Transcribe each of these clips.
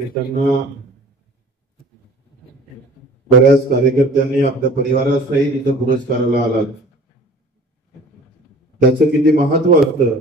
येताना बऱ्याच कार्यकर्त्यांनी आपल्या परिवारासहित इथं पुरस्काराला आलात. त्याचं किती महत्व असतं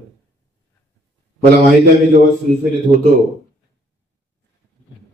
मला माहिती आहे. मी जेव्हा शिवसेनेत होतो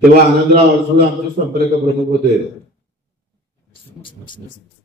तेव्हा आनंदराव अडसूळ आमचे संपर्क प्रमुख होते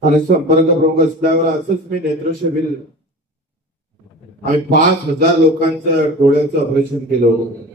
आणि संपर्क प्रमुख असल्यावर असंच मी नेत्र शिबिर आम्ही 5000 लोकांचं डोळ्याचं ऑपरेशन केलं होतं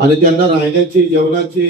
आणि त्यांना राहण्याची जेवणाची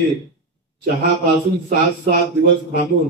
चहा पासून 7 दिवस थांबून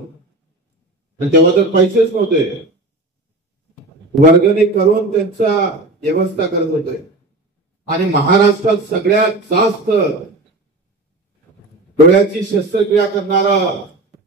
तेव्हा तर पैसेच नव्हते वर्गणी करून त्यांचा व्यवस्था करत होते. आणि महाराष्ट्रात सगळ्यात जास्त डोळ्याची शस्त्रक्रिया करणारा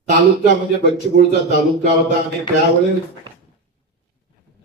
तालुका म्हणजे बच्चूपूरचा तालुका होता. आणि त्यावेळेस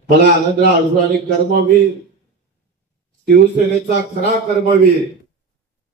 मला आनंदराव अडसूळ आणि कर्मवीर शिवसेनेचा खरा कर्मवीर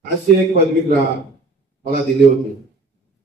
अशी एक पदवी मला दिली होती.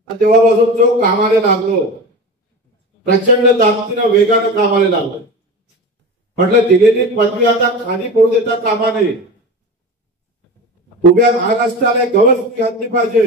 आणि तेव्हापासून जो कामाला लागलो प्रचंड ताकदीनं वेगानं कामाला लागलो. म्हटलं दिलेली पदवी आता खाली पडू देता कामा नये. उभ्या महाराष्ट्राला गवस घातली पाहिजे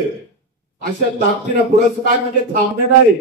अशा ताकदीनं. पुरस्कार म्हणजे थांबणे नाही.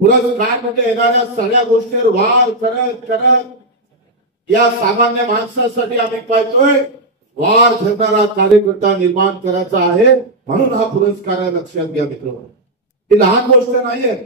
पुरस्कार म्हणजे येणाऱ्या सगळ्या गोष्टीवर वार करत करत या सामान्य माणसासाठी आम्ही पाहतोय वार करणारा कार्यकर्ता निर्माण करायचा आहे. म्हणून हा पुरस्कार लक्षात घ्या मित्र. ही लहान गोष्ट नाहीये.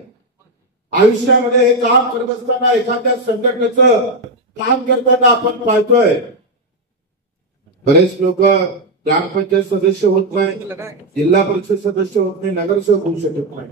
आयुष्यामध्ये हे काम करत असताना एखाद्या संघटनेचं काम करताना आपण पाहतोय बरेच लोक ग्रामपंचायत सदस्य होत नाही, जिल्हा परिषद सदस्य होत नाही, नगरसेवक होऊ शकत नाही.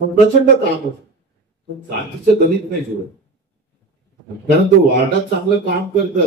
पण प्रचंड काम होत. जातीचं गणित नाही जुळत. कारण तो वार्डात चांगलं काम करत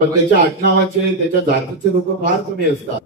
पण त्याच्या आडनावाचे त्याच्या जातीचे लोक फार कमी असतात.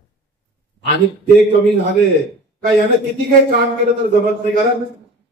आणि ते कमी झाले का यानं किती काही काम केलं तर जमत नाही. कारण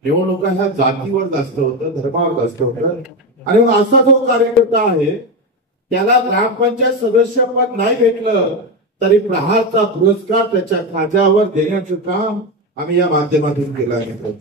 निवडणुका ह्या जातीवर जास्त होतं, धर्मावर जास्त होतं. आणि मग असा जो कार्यकर्ता आहे त्याला ग्रामपंचायत सदस्य पद नाही भेटलं तरी प्रहारचा पुरस्कार त्याच्या खात्यावर देण्याचं काम आम्ही या माध्यमातून केलं आहे.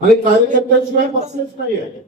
आणि कार्यकर्त्याशिवाय पक्षच नाही आहे.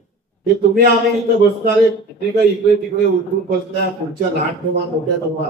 ते तुम्ही आम्ही इथं बसणारे इकडे तिकडे उलटून बसल्या पुढच्या लहान ठेवा मोठ्या ठेवा.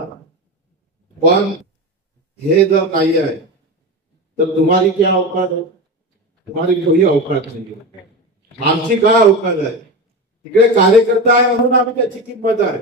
पण हे जर नाही आहे तर तुम्हाला क्या अवकाश आहे? तुम्हाला कोई अवकाश नाही. आमची काय अवकाश आहे? तिकडे कार्यकर्ता आहे म्हणून आम्ही त्याची किंमत आहे.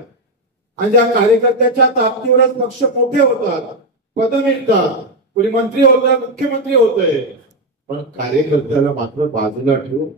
आणि ज्या कार्यकर्त्याच्या ताकदीवरच पक्ष मोठे होतात, पद मिळतात, कोणी मंत्री होतं, मुख्यमंत्री होतंय. पण कार्यकर्त्याला मात्र बाजूला ठेवून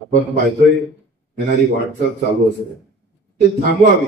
आपण पाहतोय येणारी वाटचाल चालू असेल ते थांबवावी.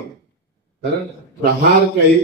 कारण प्रहार काही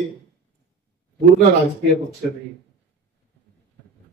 पूर्ण राजकीय पक्ष नाही.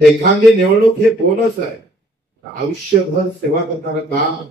एखादी निवडणूक हे बोनस आहे. आयुष्यभर सेवा करणारं काम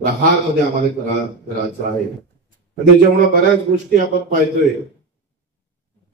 प्रहार मध्ये आम्हाला करायचं आहे. त्याच्यामुळे बऱ्याच गोष्टी आपण पाहतोय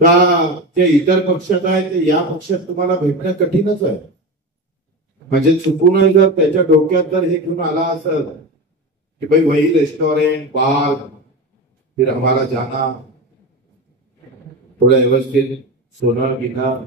का ते इतर पक्षात आहे ते या पक्षात तुम्हाला भेटणं कठीणच आहे. म्हणजे चुकून जर त्याच्या डोक्यात जर हे घेऊन आला असेल की भाई वही रेस्टॉरंट बार फिर हमारा जाना थोडं व्यवस्थित सोनं घेणं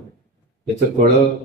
त्याचं कळं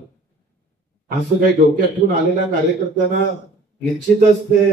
असं काही डोक्यात ठेवून आलेल्या कार्यकर्त्यांना निश्चितच ते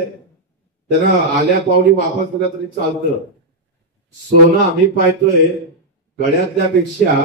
त्यांना आल्या पावली वापस केला तरी चालतं. सोनं आम्ही पाहतोय गळ्यातल्यापेक्षा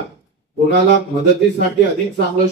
कोणाला मदतीसाठी अधिक चांगलं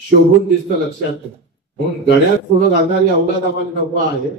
शोभून दिसतं. लक्षात घ्या. म्हणून गळ्यात सोनं घालणारी अवलाद आम्हाला नको आहे.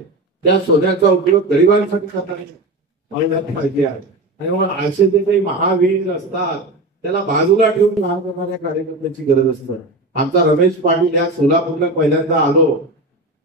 त्या सोन्याचा उपयोग गरिबांसाठी करण्यात पाहिजे आहे. आणि मग असे जे काही महावीर असतात त्याला बाजूला ठेवून काम करणाऱ्या कार्यकर्त्याची गरज असते. आमचा रमेश पाटील या सोलापूरला पहिल्यांदा आलो.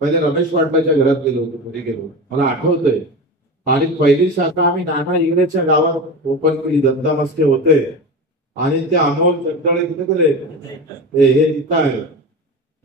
पहिले रमेश पाटलाच्या घरात गेलो होतो, पुढे गेलो मला आठवतंय. आणि पहिली शाखा आम्ही नाना इंगळेच्या गावात ओपन केली. दत्ता मस्के होते आणि ते अमोल जगदाळे कुठे गेले हे तिथं आहे.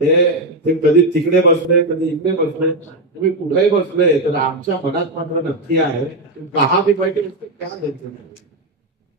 ते कधी तिकडे बसले कधी इकडे बसले. तुम्ही कुठेही बसले तर आमच्या मनात मात्र नक्की आहे कहा भी बैठे क्या द्यायचं.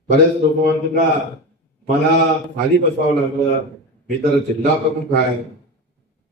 बरेच लोक म्हणतात का मला खाली बसावं लागलं, मी तर जिल्हा प्रमुख आहे.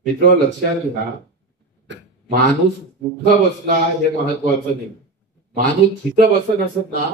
मित्र लक्षात घ्या माणूस कुठं बसला हे महत्वाचं नाही. माणूस जिथं बसत असत ना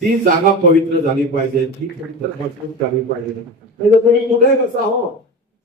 ती जागा पवित्र झाली पाहिजे, ती पवित्र मजबूत झाली पाहिजे. तुम्ही कुठे बसा हो,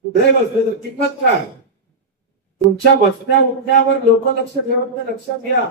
कुठे बसले तर किंमत काय? तुमच्या बसण्या उठण्यावर लोक लक्ष ठेवत नाही. लक्षात घ्या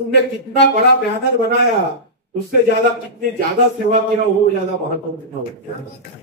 तुमने कितना बड़ा बैनर बनाया, उससे ज्यादा कितनी ज्यादा सेवा किया हो ज्यादा महत्वपूर्ण होते.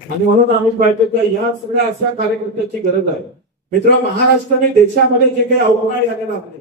आणि म्हणून आम्ही पाहतो की या सगळ्या अशा कार्यकर्त्याची गरज आहे. मित्र, महाराष्ट्राने देशामध्ये जे काही अवकाळी आलेला आहे,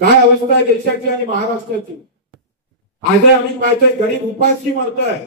काय अवस्था आहे देशाची आणि महाराष्ट्राची. आज आम्ही पाहतोय गरीब उपाशी मरतोय.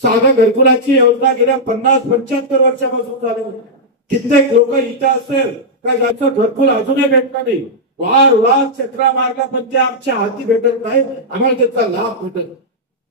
साधं घरकुलाची योजना गेल्या 50-75 वर्षापासून चालू. कित्येक लोक इथं असेल का ज्याचं घरकुल अजूनही भेटलं नाही. वारंवार चक्रा मारला पण ते आमच्या हाती भेटत नाही. आम्हाला त्याचा लाभ भेटत.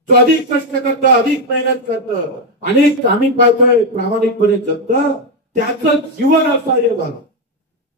जो अधिक कष्ट करतं, अधिक मेहनत करतं, अनेक आम्ही पाहतोय प्रामाणिकपणे जगतं, त्याचं जीवन असह्य झालं,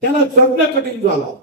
त्याला जगणं कठीण झालं.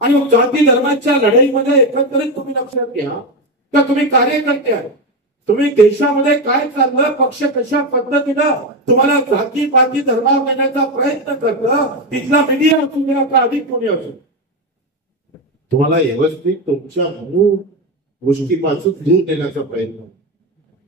आणि मग जाती धर्माच्या लढाईमध्ये एकंदरीत तुम्ही लक्षात घ्या का तुम्ही कार्यकर्ते आहे. तुम्ही देशामध्ये काय चाललं, पक्ष कशा पद्धतीनं तुम्हाला जाती पाती धर्मावर नेण्याचा प्रयत्न करतं, तिथला मीडिया असू द्या का अधिक कोणी असू, तुम्हाला व्यवस्थित तुमच्या मूळ गोष्टीपासून दूर नेण्याचा प्रयत्न.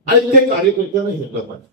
आणि ते कार्यकर्त्यांना घेतलं पाहिजे.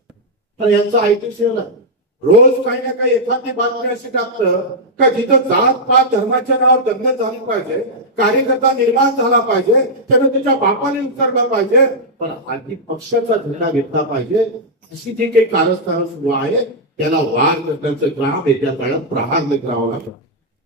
तर यांचा आयटीसीएल आहे. रोज काही ना काही एखादी बातमी अशी टाकतं का जिथं जात पात धर्माच्या नावावर दंगल झाली पाहिजे, कार्यकर्ता निर्माण झाला पाहिजे, त्यानं त्याच्या बापाने उतरलं पाहिजे, पण आधी पक्षाचा झेंडा घेतला पाहिजे. अशी जी काही कारस्थानं सुरू आहे त्याला वार करण्याचं काम येत्या काळात प्रहारने करावं लागतं.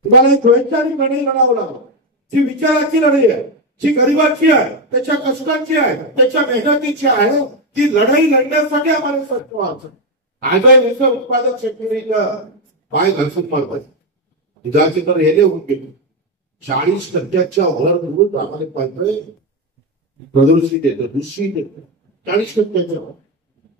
तुम्हाला एक वैचारिक लढाई लढावं लागलं, जी विचाराची लढाई आहे, जी गरिबाची आहे, त्याच्या कष्टाची आहे, त्याच्या मेहनतीची आहे. ती लढाई लढण्यासाठी आम्हाला सत्य व्हायचं. आजही नुसतं उत्पादक शेतकरीच्या पाय घसरून मारतात. दुधाचे तर हेले होऊन गेले. 40% वर दूध आम्हाला पाहतोय प्रदूषित येतं, दूषित येतं. 40%.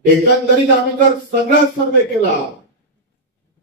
एकंदरीत आम्ही जर सगळा सर्वे केला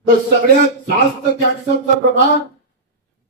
तर सगळ्यात जास्त कॅन्सरचं प्रमाण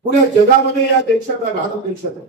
पुऱ्या जगामध्ये या देशात आहे, भारत देशात आहे.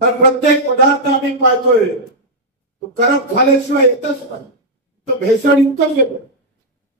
तर प्रत्येक पदार्थ आम्ही पाहतोय तो करप झाल्याशिवाय येतच नाही, तो भेसळयुक्तच येतो.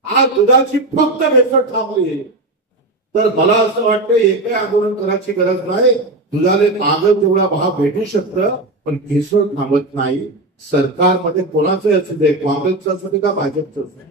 आज दुधाची फक्त भेसळ थांबली तर मला असं वाटतं एकही आंदोलन करायची गरज नाही. दुधाला मागं तेवढा भाव भेटू शकतं, पण भेसळ थांबत नाही. सरकारमध्ये कोणाचं असू दे, काँग्रेसचं असू दे का भाजपचं असू दे,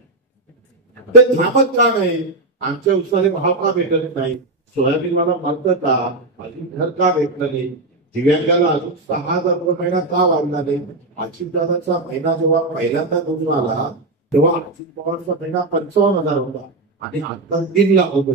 ते थांबत का नाही. आमच्या उत्साहाने भाव का भेटत नाही, सोयाबीन मला म्हणतं का, अजून घर का भेटलं नाही, दिव्यांगाला अजून 6,000 महिना का वाढला नाही. अजितदादाचा महिना जेव्हा पहिल्यांदा निवडून आला तेव्हा अजित पवारचा महिना 55,000 होता आणि आता 3 लाख होतो.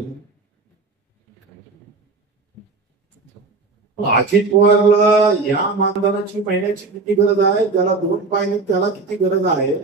अजित पवारला या मानधनाची महिन्याची किती गरज आहे, त्याला 2 पाय त्याला किती गरज आहे,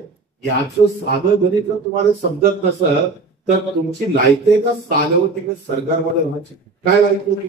याचं साधं गणित जर तुम्हाला समजत नसेल तर तुमची लायकी का साधवती सरकारमध्ये व्हायची काय लायकी.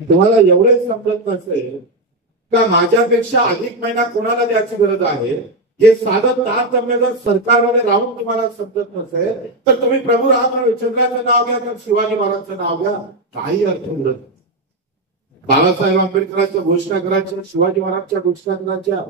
तुम्हाला एवढेच समजत नसेल का माझ्यापेक्षा अधिक महिना कोणाला द्यायची गरज आहे, हे साधं तारतम्य जर सरकारमध्ये राहून तुम्हाला समजत नसेल तर तुम्ही प्रभू रामचंद्राचं नाव घ्या, तर शिवाजी महाराजांचं नाव घ्या, काही अर्थ उरत. बाबासाहेब आंबेडकरांच्या घोषणा करायच्या, शिवाजी महाराजच्या घोषणा करायच्या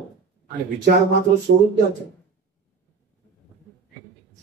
आणि विचार मात्र सोडून द्यायचे.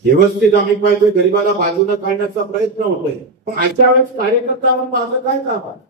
व्यवस्थित आम्ही पाहिजे गरिबाला बाजूला काढण्याचा प्रयत्न होतोय, पण अशा वेळेस कार्यकर्ता म्हणून माझं काय काम आहे.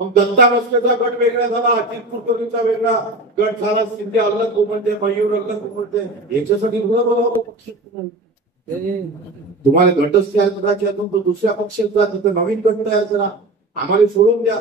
मग दत्ता मस्केचा गट वेगळा झाला, अजित कुलकर्णीचा वेगळा गट झाला, शिंदे अलग उमटते, मयूर अलग उमटते. याच्यासाठी तुम्हाला गटच तयार करायचे तो दुसऱ्या पक्षाचा तिथे नवीन गट तयार करा, आम्हाला सोडून द्या.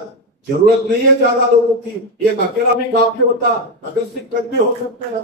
जरूरत नाहीये ज्यादा लोगों की. एक अकेला भी काफी होता, अग्रसित कद भी हो सकता है,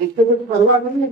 इसके कुछ परवाह नहीं है.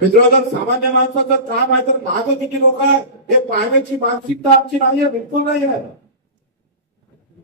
मित्रांनो, सामान्य माणसाचं काम आहे तर मागं किती लोक आहे हे पाहण्याची मानसिकता आमची नाहीये, बिलकुल नाही आहे.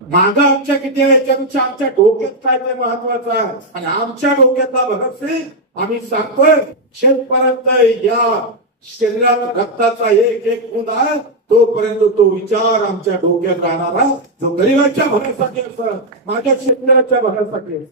मागं आमच्या किती आहे याच्यापेक्षा आमच्या डोक्यात काय ते महत्वाचं आहे. आणि आमच्या डोक्यातला भगतसिंग आम्ही सांगतोय शेतपर्यंत या शरीरात रक्ताचा एक एक बूंद आहे तोपर्यंत तो विचार आमच्या डोक्यात राहणारा, जो गरिबाच्या भल्यासाठी असं, माझ्या शेतकऱ्याच्या भल्यासाठी,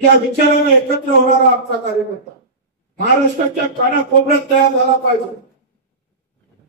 या विचाराने एकत्र होणारा आमचा कार्यकर्ता महाराष्ट्राच्या कानाकोपऱ्यात तयार झाला पाहिजे.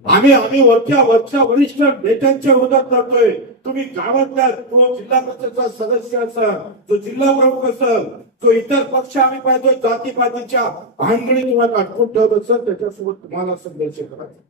आम्ही वरच्या वरिष्ठ नेत्यांच्या विरोधात लढतोय. तुम्ही गावातल्या तो जिल्हा परिषदचा सदस्य असेल, जो जिल्हा प्रमुख असेल, जो इतर पक्ष आम्ही पाहतोय जातीपातीच्या भानगडी तुम्हाला अटकून ठेवत असेल, त्याच्यासोबत तुम्हाला संघर्ष करायचा.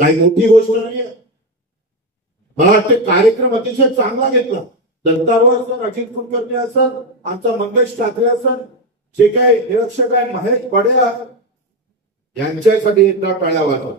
काही मोठी गोष्ट नाहीये. मला वाटतं कार्यक्रम अतिशय चांगला घेतला. दत्ताभाऊ असेल, अजित कुलकर्णी असेल, आमचा मंगेश ठाकरे असेल, जे काही निरीक्षक आहे महेश बडे यांच्यासाठी एकदा टाळ्या वाजवा.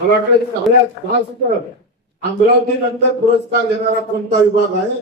मला वाटतं सगळ्यात खास अमरावती नंतर पुरस्कार देणारा कोणता विभाग आहे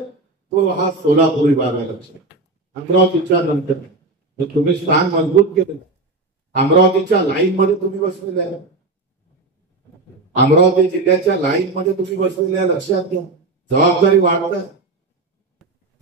तो हा सोलापूर विभाग आहे. लक्षात, अमरावतीच्या नंतर तुम्ही स्थान मजबूत केलं. अमरावतीच्या लाईन मध्ये तुम्ही बसलेले आहे. अमरावती जिल्ह्याच्या लाईन मध्ये तुम्ही बसलेले आहे. लक्षात घ्या, जबाबदारी वाढत.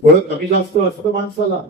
थोडं कमी जास्त असतं माणसाला.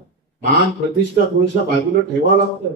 मान प्रतिष्ठा थोडीशा बाजूला ठेवावं लागतं.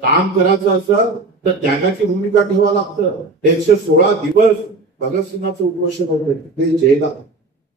काम करायचं असेल तर त्यागाची भूमिका ठेवावं लागतं. 116 दिवस भगतसिंगाचं उपोषण होतं जेला.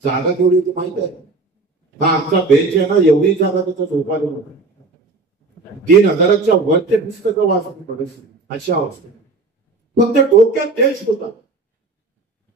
जागा केवढी होती माहित आहे? हा आमचा बेंच आहे ना, एवढी जागा त्याचा झोपायला होता. 3000च्या वरचे पुस्तकं वाचत भगतसिंग. अशा अवस्था फक्त डोक्यात देश होता.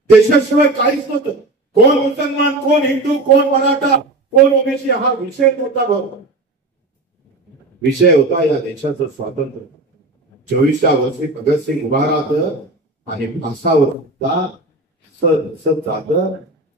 देशाशिवाय काहीच नव्हतं. कोण मुसलमान, कोण हिंदू, कोण मराठा, कोण ओबीसी हा विषय नव्हता. बघ, विषय होता या देशाचं स्वातंत्र्य. 24व्या वर्षी भगतसिंग उभा राहत आणि फासावर जात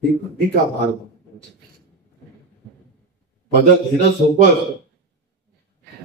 ही भूमिका पार. पद घेणं सोपं असतं,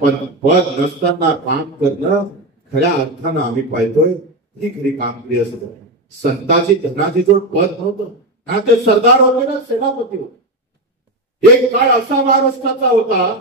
पण पद नसताना काम करणं खऱ्या अर्थानं आम्ही पाहतोय ही खरी कामगिरी असत. संताची धनाची जोड पद नव्हतं ना, ते सरदार होते ना, सेनापती होते. एक काळ असा महाराष्ट्राचा होता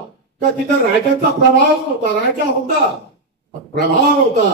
का तिथं राजाचा प्रभाव होता. राजा होता, प्रभाव होता.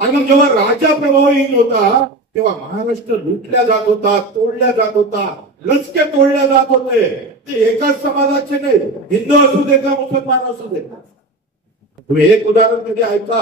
आणि मग जेव्हा राजा प्रभावहीन होता तेव्हा महाराष्ट्र लुटल्या जात होता, तोडल्या जात होता, लचके तोडल्या जात होते. ते एकाच समाजाचे नाही, हिंदू असू दे का मुसलमान असू दे. तुम्ही एक उदाहरण कधी ऐका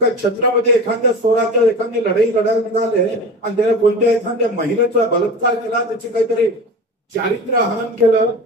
का छत्रपती एखाद्या स्वराज्यात एखादी लढाई लढायला निघाले आणि त्याने कोणत्या एखाद्या महिलेचा बलात्कार केला, त्याचे काहीतरी चारित्र्य हनन केलं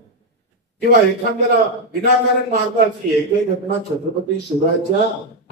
किंवा एखाद्याला विनाकारण मारण्याची एकही घटना छत्रपती शिवरायांच्या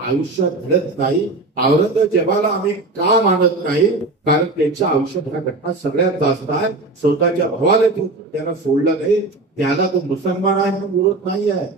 आयुष्यात घडत नाही. औरंगजेबाला आम्ही का मानत नाही? कारण त्याच्या आयुष्यात ह्या घटना सगळ्यात जास्त आहे. स्वतःच्या भावाला त्याला सोडलं नाही. त्याला तो मुसलमान आहे म्हणून विरोध नाही आहे.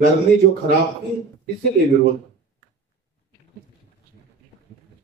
करणे जो खराब नाही इसीलिए विरोध.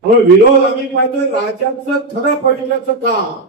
विरोध आम्ही पाहतोय राजांचं खरं पडल्याचं काम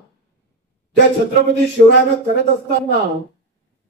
त्या छत्रपती शिवरायांना करत असताना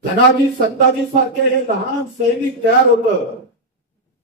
धनाजी संताजी सारखे हे लहान सैनिक तयार होत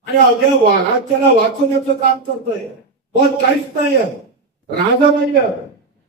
आणि अवघ्या राज्याला वाचवण्याचं काम करतोय. पण काहीच नाहीये, राजा नाहीये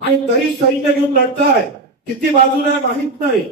आणि तरी सैन्य घेऊन लढताय. किती बाजूला माहित नाही.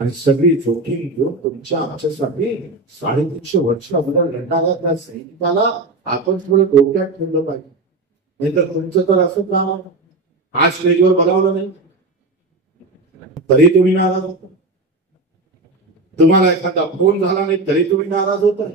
आणि सगळी जोखीम घेऊन तुमच्या आमच्यासाठी 350 वर्षाबद्दल लढणाऱ्या त्या सैनिकाला आपण थोडं डोक्यात ठेवलं पाहिजे. नाहीतर तुमचं तर असं काम आज स्टेजवर बघावलं नाही तरी तुम्ही नाराज होता. तुम्हाला एखादा फोन झाला नाही तरी तुम्ही नाराज होता.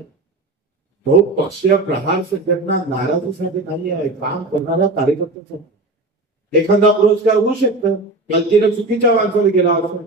तो पक्षीय प्रहार संघटना नाराजीसाठी नाही आहे, काम करणाऱ्या कार्यकर्त्याचा. एखादा पुरस्कार होऊ शकतं, गलतीने चुकीच्या माणसाला गेला असं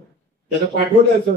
त्यानं पाठवलं,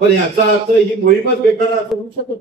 पण याचा अर्थ ही मोहीमच बेकार असं होऊ शकत.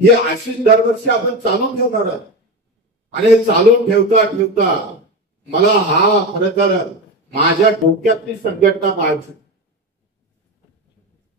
हे अशीच दरवर्षी आपण चालून ठेवणार आहोत. आणि चालून ठेवता ठेवता मला हा खरं तर माझ्या डोक्यातली संघटना पाहायची.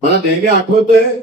मला नेहमी आठवतंय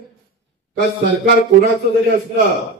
का सरकार कोणाचं जरी असलं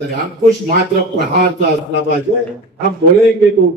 तरी अंकुश मात्र प्रहारचा असला पाहिजे. हम बोलेंगे तो.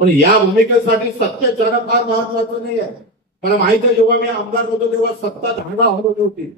पण या भूमिकेसाठी सत्याचार फार महत्वाचं नाही आहे. मला माहित आहे, जेव्हा मी आमदार होतो तेव्हा सत्ता धारणा हलवली होती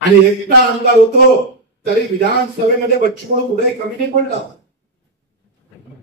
आणि एकटा आमदार होतो तरी विधानसभेमध्ये बच्चू उदय कमी नाही पडला.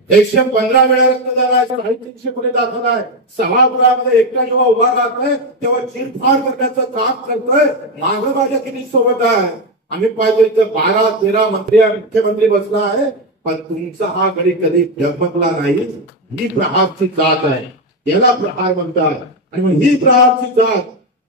115 वेळा रक्तदान आहे, 350 गुन्हे दाखल आहे. सभागृहामध्ये एकटा जेव्हा उभा राहतोय तेव्हा चिरफाड करण्याचं काम करतोय. मागं माझ्या किती सोबत आहे. आम्ही पाहिजे इथं 12-13 मंत्री मुख्यमंत्री बसला आहे, पण तुमचा हा गडी कधी डगमगला नाही. ही प्रहारची जात आहे, याला प्रहार म्हणतात. आणि मग ही प्रहारची जात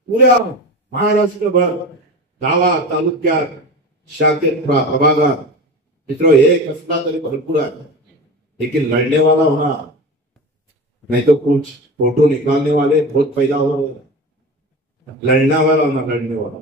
पुऱ्या महाराष्ट्रभर गावात तालुक्यात शाखेत प्रभागात मित्र एक असला तरी भरपूर आहे. लेकिन लड़ने वाला होना, नहीं तो कुछ फोटो निकालने वाले बहुत पैदा हो रहे. लढने वाला होना, लढणे वाला.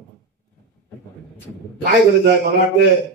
काय गरज आहे? मला वाटतं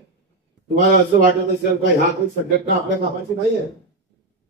तुम्हाला असं वाटत असेल का ह्या काही संघटना आपल्या कामाची नाही आहे.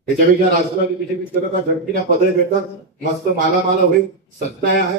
त्याच्यापेक्षा राष्ट्रवादी बीजेपी का झटकीला पदवी भेटतात, मस्त मालामाला होईल, सत्ता आहे,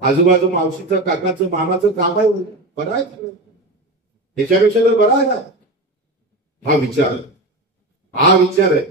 आजूबाजू मावशीचं काकाचं मामाचं काम आहे, बरं आहे. त्याच्यापेक्षा तर बरं आहे ना. हा विचार आहे.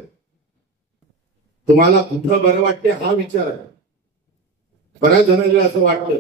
तुम्हाला कुठं बरं वाटते हा विचार आहे. बऱ्याच जणांना असं वाटतं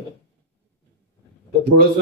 तर थोडस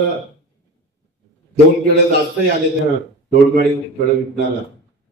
2 किलो जास्तही आले त्या दोडगाडी केळं विकणारा.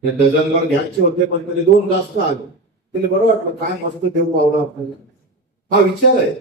डझनवर घ्यायचे होते पण त्याने 2 जास्त आले. त्याला बरं वाटलं, काय मस्त देव पावला आपल्याला, हा विचार आहे.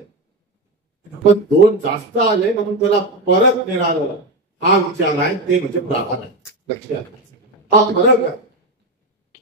पण 2 जास्त आले म्हणून त्याला परत नेणार हा विचार आहे, ते म्हणजे प्राधान्य. लक्षात हा फरक आहे.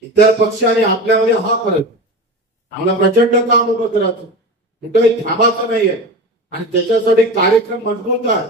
इतर पक्ष आणि आपल्यामध्ये हा फरक. आम्हाला प्रचंड काम उभं करायचं, कुठेही थांबायचं नाहीये आणि त्याच्यासाठी कार्यक्रम मजबूत आहे.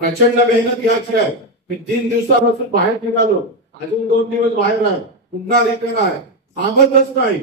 प्रचंड मेहनत घ्यायची आहे. मी 3 दिवसापासून बाहेर निघालो, अजून 2 दिवस बाहेर आहे, पुन्हा रिटर्न आहे. थांबतच नाही,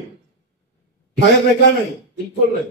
बाहेर रेखा नाही, बिलकुल नाही.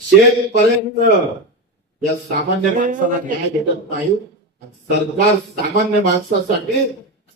शेतपर्यंत या सामान्य माणसाला न्याय भेटत नाही, सरकार सामान्य माणसासाठी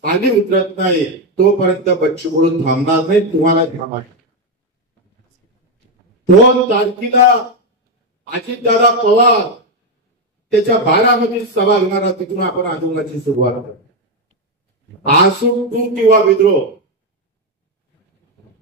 खाली उतरत नाही, तोपर्यंत बच्चू कडू थांबणार नाही. तुम्हाला थांबायचं. 2 तारखेला अजितदादा पवार त्याच्या बारामतीत सभा घेणार, तिथून आपण आंदोलनाची सुरुवात करतो. आसून तू किंवा विद्रोह.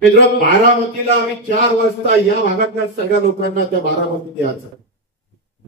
मित्र, बारामतीला आम्ही 4 वाजता या भागातल्या सगळ्या लोकांना त्या बारामतीत यायचं.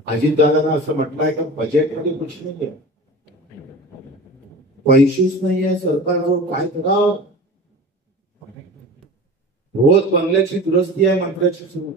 अजितदादांना असं म्हटलंय का बजेटमध्ये कुछ नाहीये, पैसेच नाहीये सरकारजवळ, काय करावं. रोज बंगल्याची दुरुस्ती आहे, मंत्र्याची सुरू,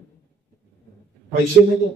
पैसे नाही.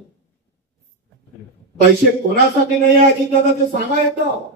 पैसे कोणासाठी नाही आहे अजितदादा ते सांगा येतं.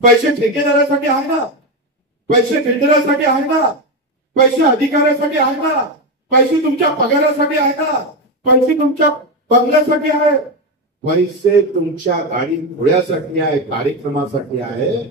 पैसे ठेकेदारासाठी आहे ना, पैसे टेंडरासाठी आहे ना, पैसे अधिकाऱ्यासाठी आहे ना, पैसे तुमच्या पगारासाठी आहे ना, पैसे तुमच्या बंगल्यासाठी आहे, पैसे तुमच्या गाडी घोड्यासाठी आहे, कार्यक्रमासाठी आहे.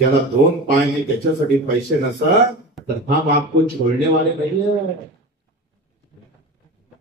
ज्याला 2 पाय नाही त्याच्यासाठी पैसे नसतात तर हम आपको छोड़ने वाले नहीं है.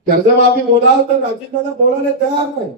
कर्जमाफी बोलाल तर अजितदादा बोलायला तयार नाही.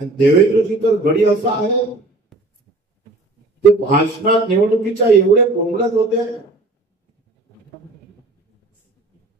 आणि देवेंद्रजी तर गडी असा आहे, ते भाषणात निवडणुकीच्या एवढे बोंबलत होते.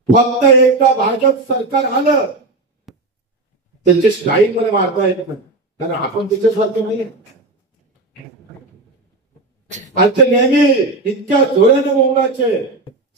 फक्त एकदा भाजप सरकार आलं त्यांचे स्टाईल मला मारता येत नाही, कारण आपण त्याच्यासारखे नाहीये. आज नेहमी इतक्या जोराने बोलायचे,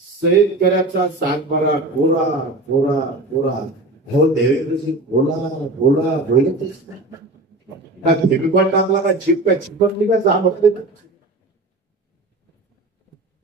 शेतकऱ्याचा 7-12 कोरा कोरा कोरा. हो देवेंद्रजी बोला बोला बोलतच नाही. फेविकॉल टाकला का चिपकली का जा म्हटले.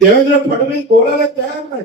देवेंद्र फडणवीस बोलायला तयार नाही.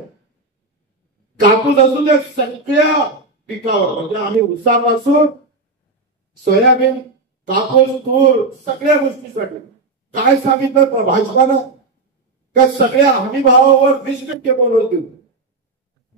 कापूस असू दे सगळ्या पिकावर, म्हणजे आम्ही उसापासून सोयाबीन, कापूस, तूर सगळ्या गोष्टीसाठी काय सांगितलं भाजपानं का सगळ्या हमी भावावर 20% बोनस देऊ.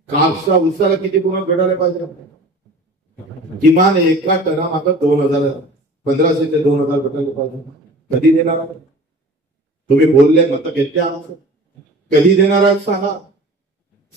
कापसा उसाला किती बोनस भेटायला पाहिजे, किमान एका टना मात्र 2000, 1500 ते 2000 भेटायला पाहिजे. कधी देणार तुम्ही? बोलले मत घेतले आमचं, कधी देणार आहात सांगा.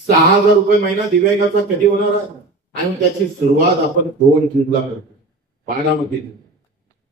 6000 रुपये महिना दिव्यांगाचा कधी होणार आहे? आणि त्याची सुरुवात आपण 2 जूनला करतो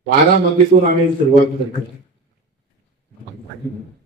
बारामतीतून आम्ही सुरुवात करतो.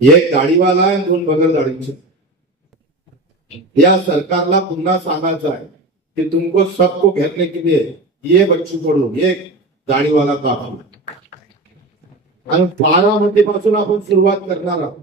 एक दाढीवाला आहे, 2 बगर दाढीचे. या सरकारला पुन्हा सांगायचं आहे कि तुमको सबको घेरने के लिए ये बच्चू कडू एक दाढीवाला काम. आणि बारामतीपासून आपण सुरुवात करणार आहोत.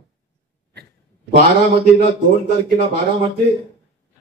बारामतीला 2 तारखेला बारामती,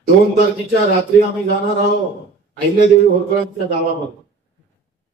2 तारखेच्या रात्री आम्ही जाणार आहोत अहिल्यादेवी होळकरांच्या गावामध्ये.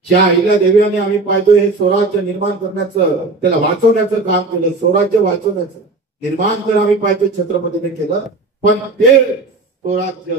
ज्या अहिल्यादेवीने आम्ही पाहतोय हे स्वराज्य निर्माण करण्याचं, त्याला वाचवण्याचं काम केलं. स्वराज्य वाचवण्याचं निर्माण तर आम्ही पाहतोय छत्रपतीने केलं, पण ते स्वराज्य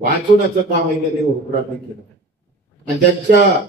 वाचवण्याचं काम अहिल्यादेवी होळकरांनी केलं. आणि त्यांच्या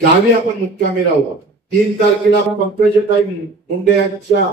गावी आपण मुक्कामी राहू. 3 तारखेला पंकजताई मुंडे यांच्या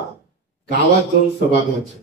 गावात जाऊन सभा घ्यायची.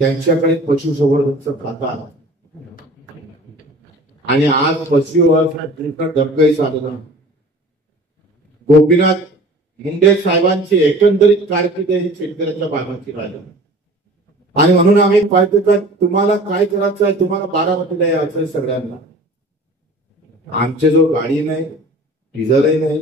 त्यांच्याकडे पशुसंवर्धनचं खातं आलं आणि आज पशुसंवर्धन डबगही आलेलं. गोपीनाथ मुंडे साहेबांची एकंदरीत कारकीर्द ही शेतकऱ्याच्या भागाची राहिली. आणि म्हणून आम्ही पाहतो का तुम्हाला काय करायचं आहे, तुम्हाला बारामतीला यायचं आहे सगळ्यांना. आमचे जो गाडी नाही, डिझेलही नाही,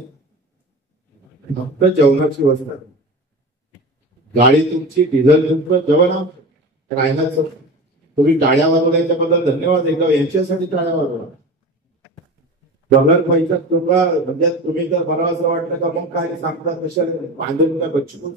फक्त जेवणाची व्यवस्था. गाडी तुमची, डिझेल तुमचं, जेवण राहण्याचं. तुम्ही टाळ्या वाजवल्या त्याबद्दल धन्यवाद. एकदा यांच्यासाठी टाळ्या वाजवा. डॉलर पैसा तुका म्हणजे तुम्ही जर मला असं वाटलं का मग काय सांगता कशाला बांधून काय बच्चू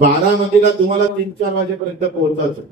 बारामतीला तुम्हाला 3-4 वाजेपर्यंत पोहोचायचं.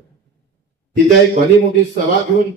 तिथे एक भली मोठी सभा घेऊन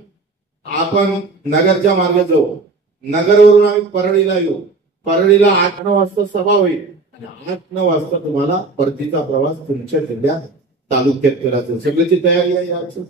आपण नगरच्या मार्गे जाऊ. नगरवरून आम्ही परळीला येऊ. परळीला 8-9 वाजता सभा होईल आणि 8-9 वाजता तुम्हाला परतीचा प्रवास तुमच्या जिल्ह्यात तालुक्यात करायचं. सगळ्याची तयारी आहे याची,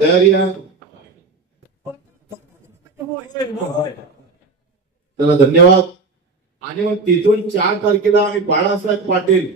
तयारी आहे. चला धन्यवाद. आणि मग तिथून 4 तारखेला आम्ही बाळासाहेब पाटील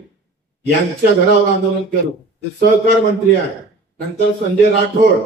यांच्या घरावर आंदोलन करू. ते सहकार मंत्री आहे. नंतर संजय राठोड.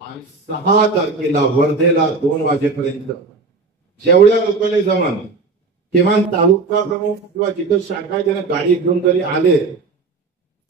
आणि 6 तारखेला वर्धेला 2 वाजेपर्यंत जेवढ्या लोकांनी जमान किमान तालुका प्रमुख किंवा जिथं शाखा आहे त्यांना गाडी घेऊन जरी आले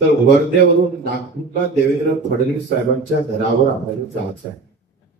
तर वर्धेवरून नागपूरला देवेंद्र फडणवीस साहेबांच्या घरावर आपल्याला जायचं आहे.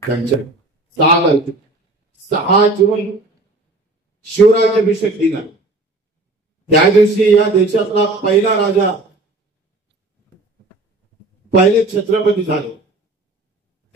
त्यांच्या 6 जून शिवराज्याभिषेक दिन आहे. त्या दिवशी या देशातला पहिला राजा, पहिले छत्रपती झाले.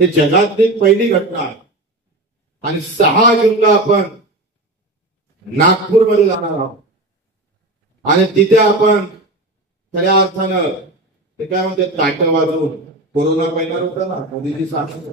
ते जगातली पहिली घटना आहे. आणि 6 जूनला आपण नागपूरमध्ये जाणार आहोत. आणि तिथे आपण खऱ्या अर्थानं ते काय म्हणते ताट वाजवून कोरोना पहिला होता ना मोदीजी सांगत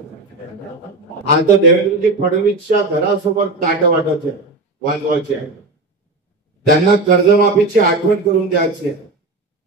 आता देवेंद्रजी फडणवीसच्या घरासमोर ताट वाटायचे वाजवायचे. त्यांना कर्जमाफीची आठवण करून द्यायची आहे.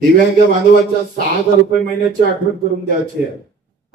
दिव्यांग बांधवांच्या 6,000 रुपये महिन्याची आठवण करून द्यायची आहे.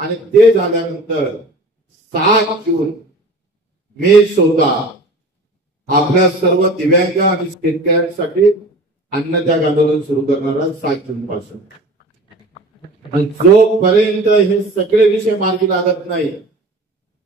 आणि ते झाल्यानंतर 7 जून मी स्वतः आपल्या सर्व दिव्यांग आणि शेतकऱ्यांसाठी अन्नत्याग आंदोलन सुरू करणारा 7 जून पासून. जोपर्यंत हे सगळे विषय मार्गी लागत नाही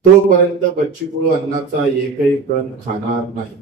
तोपर्यंत बच्चू कडू अन्नाचा एकही कण खाणार नाही.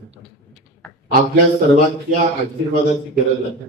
आपल्या सर्वांच्या आशीर्वादाची गरज आहे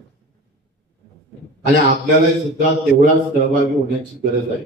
आणि आपल्याला सुद्धा तेवढा सहभागी होण्याची गरज आहे.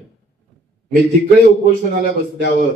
मी तिकडे उपोषणाला बसल्यावर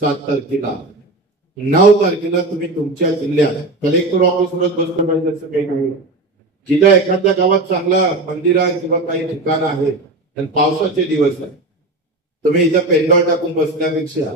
7 तारखेला 9 तारखेला तुम्ही तुमच्या जिल्ह्यात कलेक्टर ऑफिसवरच बसलं पाहिजे असं काही नाही. जिथं एखाद्या गावात चांगलं मंदिर आहे किंवा काही ठिकाणं आहे आणि पावसाचे दिवस आहे तुम्ही इथं पेंडॉल टाकून बसण्यापेक्षा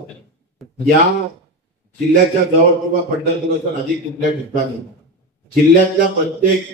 या जिल्ह्याच्या जवळ किंवा पंढरपूरच्या अधिक कुठल्या ठिकाणी जिल्ह्यातल्या प्रत्येक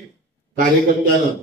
कार्यकर्त्यानं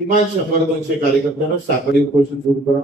किमान 100-200 कार्यकर्त्यांना साखळी उपोषण सुरू करा.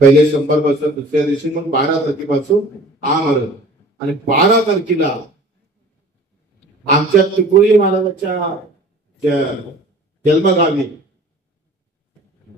पहिले 100 बसत, दुसऱ्या दिवशी मग 12 तारखेपासून आमरण. आणि 12 तारखेला आमच्या तुकोळी महाराजांच्या जन्मगावी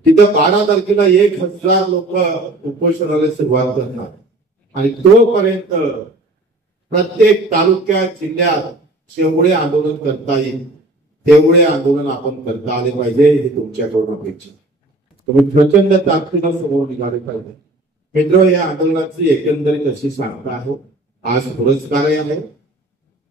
तिथं 12 तारखेला 1000 लोक उपोषणाला सुरुवात करणार. आणि तोपर्यंत प्रत्येक तालुक्यात जिल्ह्यात जेवढे आंदोलन करता येईल तेवढे आंदोलन आपण करता आले पाहिजे हे तुमच्याकडून अपेक्षा. तुम्ही प्रचंड ताकदीनं समोर निघाले पाहिजे. मित्र, या आंदोलनाची एकंदरीत अशी सांगता आहे. आज पुरस्कार आहे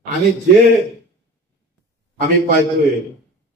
आणि जे आम्ही पाहतोय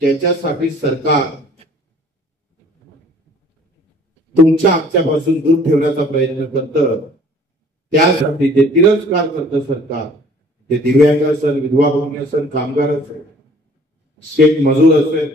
त्याच्यासाठी सरकार तुमच्या आमच्यापासून दूर ठेवण्याचा प्रयत्न करतं. त्यासाठी जे तिरस्कार करतं सरकार, ते दिव्यांग असेल, विधवा भगिनी असेल, कामगार असेल, शेतमजूर असेल,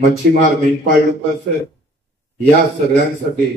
मच्छीमार, मेंढपाळ लोक असेल, या सगळ्यांसाठी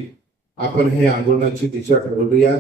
आपण हे आंदोलनाची दिशा ठरवूया.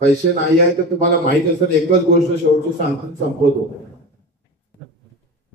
पैसे नाही आहे तर तुम्हाला माहित असेल एकच गोष्ट शेवटची सांगून संपवतो.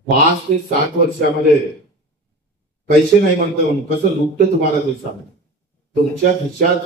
5 ते 7 वर्षामध्ये पैसे नाही म्हणतो म्हणून कसं लुटतं तुम्हाला ते सांग. तुमच्या खिशात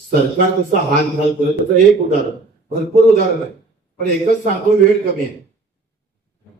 सरकार कसं हाल घाल करत त्याचं एक उदाहरण, भरपूर उदाहरण आहे पण एकच सांगतो, वेळ कमी आहे.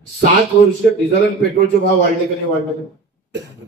7 वर्ष डिझेल आणि पेट्रोलचे भाव वाढले का नाही वाढले?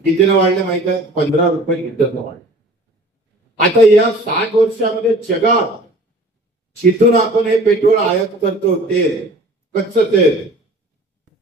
कितीने वाढले माहित आहे? 15 रुपये लिटरनं वाढले. आता या 7 वर्षामध्ये जगात जिथून आपण हे पेट्रोल आयात करतो तेल, कच्चं तेल,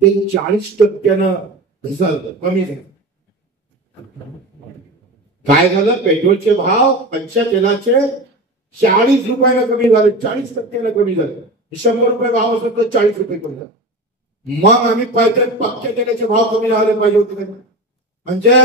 ते 40% घसरलं, कमी झालं. काय झालं? पेट्रोलचे भाव कच्च्या तेलाचे 40 रुपयाला कमी झाले, 40% कमी झाले. 100 रुपये भाव असतो तर 40 रुपये कमी झाले. मग आम्ही पाहतोय पक्क्या तेलाचे भाव कमी झाले पाहिजे होते, म्हणजे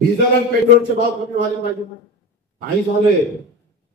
डिझेल आणि पेट्रोलचे भाव कमी झाले पाहिजे नाही झाले.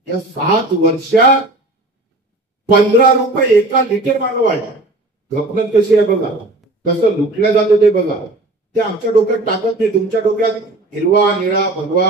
या 7 वर्षात 15 रुपये एका लिटर मागे वाढला. गफलत कशी आहे बघा, कसं लुटल्या जातं ते बघा. ते आमच्या डोक्यात टाकत नाही, तुमच्या डोक्यात हिरवा, निळा, भगवा,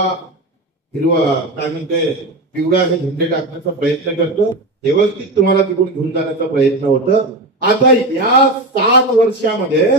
हिरवा काय म्हणते पिवळा हे झेंडे टाकण्याचा प्रयत्न करतो. व्यवस्थित तुम्हाला तिकडून घेऊन जाण्याचा प्रयत्न होतं. आता या 7 वर्षामध्ये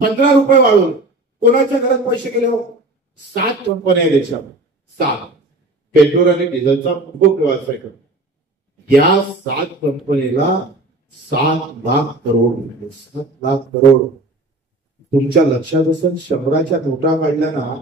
15 रुपये वाढवून कोणाच्या घरात पैसे गेले हो? 7 कंपन्या आहेत देशात, 7 पेट्रोल आणि डिझेलचा खूप व्यवसाय करतो. या 7 कंपनीला 7 लाख करोड मिळाले. 7 लाख करोड. तुमच्या लक्षात असेल 100च्या नोटा काढल्या ना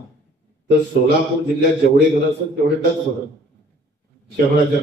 तर सोलापूर जिल्ह्यात जेवढे घर असतात तेवढे टच होतात शहराच्या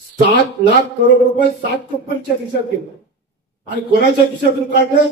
7 लाख करोड रुपये 7 कंपनीच्या खिशात गेले आणि कोणाच्या खिशातून काढले?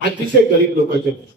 अतिशय गरीब लोकांच्या खिशात.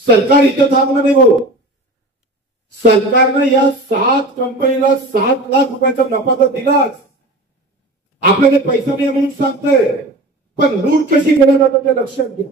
सरकार इथं थांबलं नाही भाऊ. सरकारनं या 7 कंपनीला 7 लाख रुपयाचा नफा तर दिलाच. आपल्याला पैसा नाही म्हणून सांगतोय, पण लूट कशी केली जातं ते लक्षात घ्या.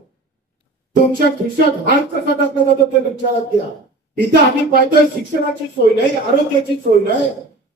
तुमच्या खिशात हात कसा टाकला जातो ते लक्षात घ्या. इथं आम्ही पाहतोय शिक्षणाची सोय नाही, आरोग्याची सोय नाही.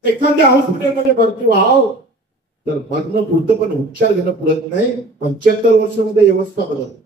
एखाद्या हॉस्पिटलमध्ये भरती व्हाव तर मरणं पुरतं पण उपचार घेणं पुरत नाही. 75 वर्षामध्ये व्यवस्था बदलते.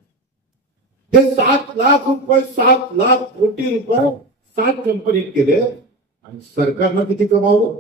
हे 7 लाख रुपये 7 लाख कोटी रुपये 7 कंपनीत गेले आणि सरकारनं किती कमावलं?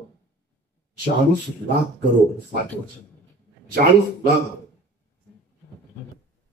40 लाख करोड 7 वर्ष. 40 लाख.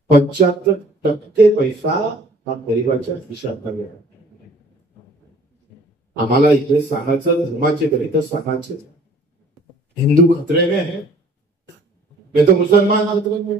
75% पैसा हा गरिबाच्या खिशात गेला. आम्हाला इकडे सांगायचं धर्माचे गणित सांगायचे. हिंदू खतरे में है, नाही तर मुसलमान खतरे में.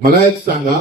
मला एक सांगा,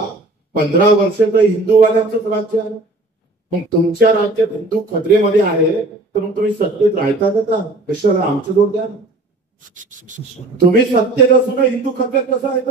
15 वर्ष तर हिंदूवाल्यांचंच राज्य आहे. मग तुमच्या राज्यात हिंदू खतरेमध्ये आहे तर मग तुम्ही सत्तेत राहता का? कशाला आमचं जोड द्या. तुम्ही सत्तेत असून हिंदू खतऱ्यात कसं आहे?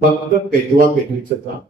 फक्त पेटवा पेटवीचं काम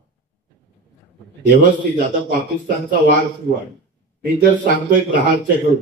व्यवस्थित. आता पाकिस्तानचा वार सुरू आहे. मी तर सांगतोय प्रहारच्याकडून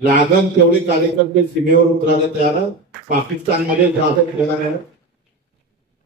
लागण तेवढे कार्यकर्ते सीमेवर उतरायला तयार. पाकिस्तानमध्ये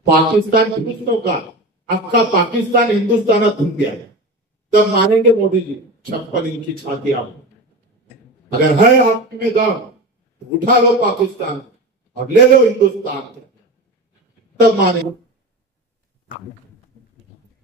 पाकिस्तान कुछ नव्हता, अख्खा पाकिस्तान हिंदुस्तानात धुन गया. तब मानेंगे मोदी जी 56 इंच की छाती आप. अगर है आप में दम उठा लो पाकिस्तान और ले लो हिंदुस्तान, तब मानेंगे.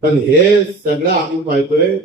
पण हे सगळं आम्ही पाहतोय.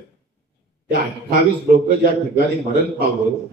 त्या 28 लोक ज्या ठिकाणी मरण पावलं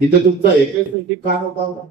तिथे तुमचा एकच का होता?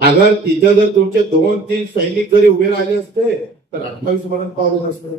अगर तिथं जर तुमचे 2-3 सैनिक जरी उभे राहिले असते तर 28 मरण पावलं नसतं.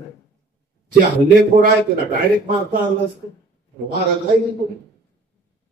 जे हल्लेखोर आहे त्याला डायरेक्ट मारता आलं असतं.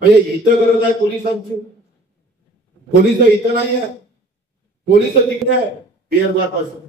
म्हणजे इथं गरज आहे पोलिसांची. पोलिस इथं नाही आहे. पोलिस तिकडे आहे बिहार पासून.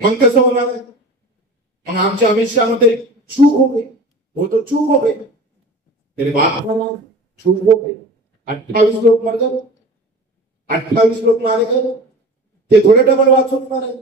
मग कसं होणार आहे? मग आमच्या अमित शहा मध्ये चूक हो गई. वो तो चूक हो गई. तेरे बाप चूक हो गई. 28 लोक मर गए. 28 लोक मारे गए. ते थोडे डबल वाचवणार आहे.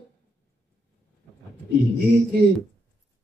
ही जी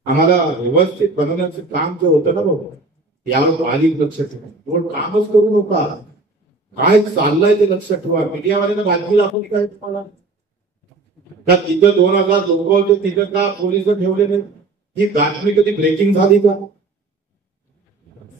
आम्हाला व्यवस्थित बनवण्याचं काम जे होतं ना बाबा, यावर बारीक लक्ष ठेवा. एवढं कामच करू नका. काय चाललंय ते लक्षात ठेवा. मीडियावाल्यांना बातमी दाखवली काय तुम्हाला? का तिथं 2000 लोक होते तिथं का पोलिस ठेवले नाही? ही बातमी कधी ब्रेकिंग झाली का?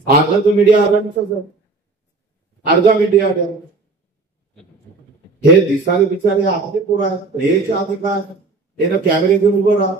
अर्धा तो मीडिया आला नसता. अर्धा मीडिया आला. हे दिसाले बिचारे आपले पोरं आहेत. हेच्या अधिकार हे ना कॅमेरे घेऊन उभं राहा.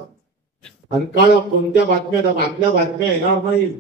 आणि काळ कोणत्या बातम्या आपल्या बातम्या येणार नाही.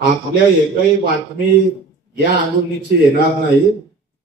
आपल्या एकही बातमी या आंदोलनाची येणार नाही.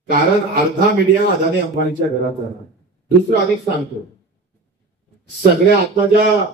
कारण अर्धा मीडिया अदानी अंबानीच्या घरात राहणार. दुसरं अधिक सांगतो, सगळ्या आता ज्या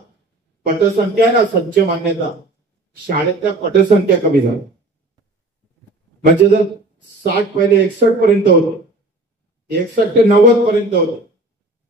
पटसंख्या आहे ना, संच मान्यता शाळेतल्या पटसंख्या कमी झाल्या. म्हणजे जर 60 पहिले 61 पर्यंत होतं, 61 ते 90 पर्यंत होतं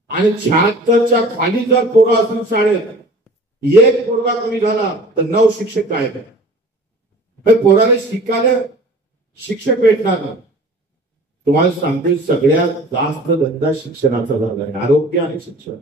आणि 76च्या खाली जर पोरं असेल शाळेत, एक पोरगा कमी झाला तर 9 शिक्षक काय आहे. पोराला शिकायला शिक्षक भेटणार नाही. तुम्हाला सांगते सगळ्यात जास्त धंदा शिक्षणाचा झाला आहे. आरोग्य आणि शिक्षण.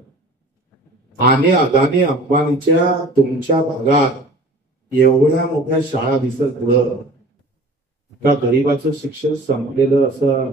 आणि अदानी अंबानीच्या तुमच्या भागात एवढ्या मोठ्या शाळा दिसत पुढं का गरिबाचं शिक्षण संपलेलं असं.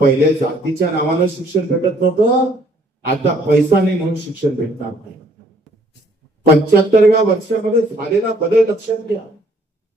पहिले जातीच्या नावानं शिक्षण भेटत नव्हतं, आता पैसा नाही म्हणून शिक्षण भेटणार नाही. 75व्या वर्षामध्ये झालेला बदल लक्षात घ्या.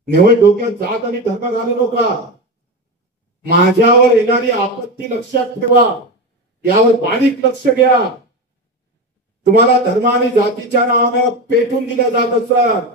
निवड डोक्यात जात आणि धर्म घालू नका. माझ्यावर येणारी आपत्ती लक्षात ठेवा. यावर बारीक लक्ष घ्या. तुम्हाला धर्म आणि जातीच्या नावाने पेटून दिलं जात असत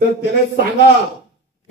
तर त्याने सांगा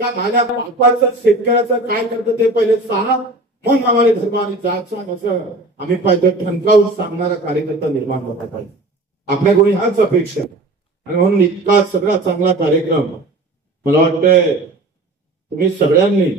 का माझ्या बापाचं शेतकऱ्याचं काय करतं ते पहिले सांगा, मग आम्हाला धर्म आणि जात सांग. असं आम्ही पाहिजे ठणकावून सांगणारा कार्यकर्ता निर्माण होता पाहिजे. आपल्या कोणी हाच अपेक्षा. आणि म्हणून इतका सगळा चांगला कार्यक्रम मला वाटतंय तुम्ही सगळ्यांनी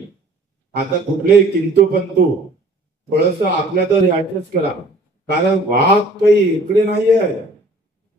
आता कुठलेही किंतु पंतु थोडस आपल्या तर ऍडजस्ट करा. कारण वाघ काही इकडे नाहीये,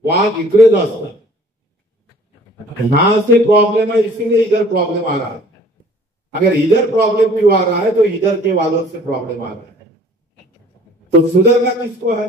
वाघ इकडे जास्त. यहाँ से प्रॉब्लम है, इसीलिए इधर प्रॉब्लम आ रहा है। अगर इधर प्रॉब्लम क्यों आ रहा है तो इधर के वालों से प्रॉब्लम आ रहा है। तो सुधरना किसको है?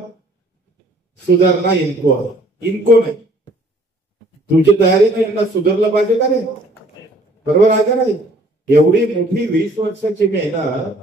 सुधारणा इनको है, इनको नाही। तुझी तयारी नाही, यांना सुधारलं पाहिजे का रे? बरोबर आहे का नाही? एवढी मोठी 20 वर्षाची मेहनत,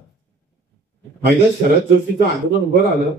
पहिलं शरद जोशीचं आंदोलन उभं राहिलं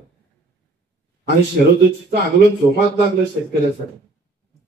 आणि शरद जोशीचं आंदोलन जोमात लागलं शेतकऱ्यासाठी।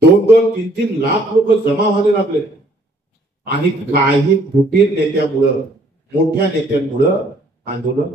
2-2, 3-3 लाख लोक जमा व्हायला लागले आणि काही फुटीर नेत्यामुळं, मोठ्या नेत्यांमुळं आंदोलन,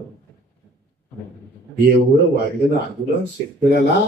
एवढं वाढलेलं आंदोलन शेतकऱ्याला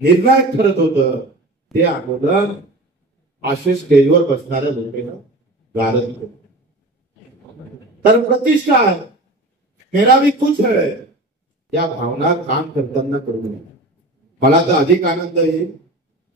निर्णायक ठरत होतं। ते आंदोलन असे स्टेजवर बसणाऱ्या लोकांना गारद होतं। तर प्रतिष्ठा आहे, मेरा भी कुछ है, या भावना काम करताना करू नये। मला तर अधिक आनंद येईल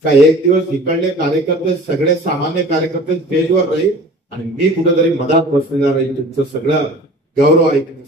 का एक दिवस इकडले कार्यकर्ते, सगळे सामान्य कार्यकर्ते स्टेजवर राहील आणि मी कुठेतरी मधात बसलेला राहील, तुमचं सगळं गौरव ऐकून।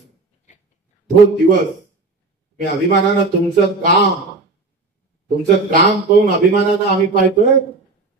तो दिवस मी अभिमानानं तुमचं काम पाहून अभिमानानं आम्ही पाहतोय।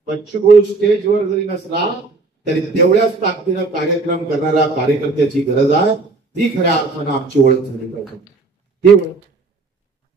बच्चू स्टेजवर जरी नसला तरी तेवढ्याच ताकदीनं कार्यक्रम करणाऱ्या कार्यकर्त्याची गरज आहे, ती खऱ्या अर्थानं आमची ओळख झाली पाहिजे।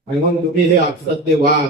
आणि मग तुम्ही हे आपसातले वाद,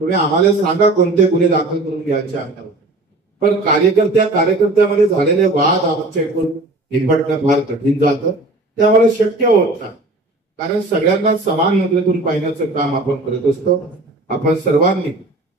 तुम्ही आम्हाला सांगा कोणते गुन्हे दाखल करून घ्यायचे अंगावर, पण कार्यकर्त्यामध्ये झालेले वाद आमच्याकडून निपटणं फार कठीण जातं, त्यामुळे शक्य होत नाही। कारण सगळ्यांना समान नजरेतून पाहण्याचं काम आपण करत असतो। आपण सर्वांनी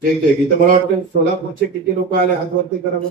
जे इथं मला वाटतं सोलापूरचे किती लोक आले, हातवरती करा बरं।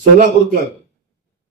सोलापूरकर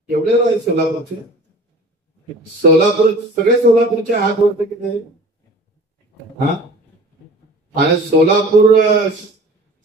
एवढे आहे, सोलापूरचे, सोलापूर सगळे सोलापूरचे हातवरती किती आहे? हा, आणि सोलापूर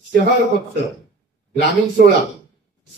शहर फक्त ग्रामीण 16,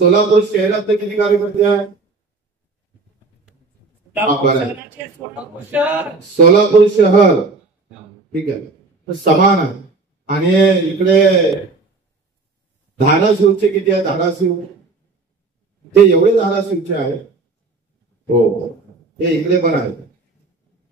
सोलापूर शहरात किती कार्यकर्ते आहेत? सोलापूर शहर ठीक आहे, समान आहे। आणि इकडे धाराशिवचे किती आहे? धाराशिव ते एवढे धाराशिवचे आहेत, हो हे इकडे पण आहेत,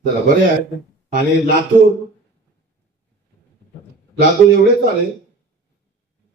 चला बरे आहे। आणि लातूर एवढेच आले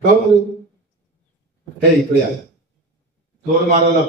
का? हे इकडे आहे, जोर मारायला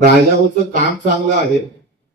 राजाभाऊचं काम चांगलं आहे,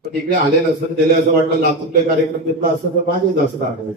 पण इकडे आले नसतं, त्याला असं वाटलं लातूरले कार्यक्रम घेतला असं तर माझे जास्त आले।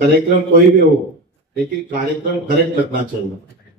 कार्यक्रम कोई भी हो, लेकिन कार्यक्रम करेक्ट लगना चाहिए,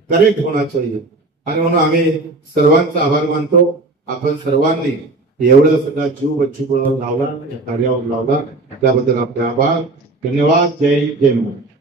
करेक्ट होना चाहिए। आणि म्हणून आम्ही सर्वांचा आभार मानतो। आपण सर्वांनी एवढं सगळा जीव बच्चू लावला, या कार्यावर लावला, त्याबद्दल आपले आभार, धन्यवाद। जय हिंद, जय महाराष्ट्र।